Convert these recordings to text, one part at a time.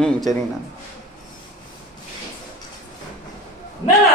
ம் சரிங்கண்ணா. என்னண்ணா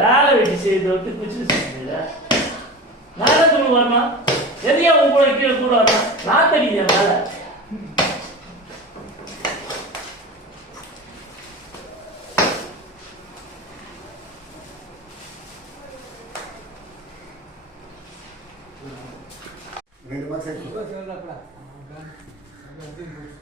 வேலை வெட்டி செய்து விட்டு குச்சி நான் சொல்லு வரணும். எதையா உங்க கூட கீழே கூட வரணும். நான் தெரியுது வேலை.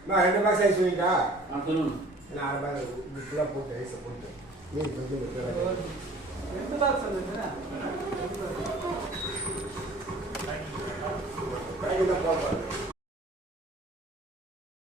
நான் 2 பாக்ஸ் ஐஸ் வாங்கிட்டா நான் சொல்லணும். நான் 6 பாக்ஸ் ஃபுல்லா போட்டு ஐஸ் போட்டு நீ கொஞ்சம் 2 பாக்ஸ் வந்துச்சுனா பாக்கெட்ல போடுறேன்.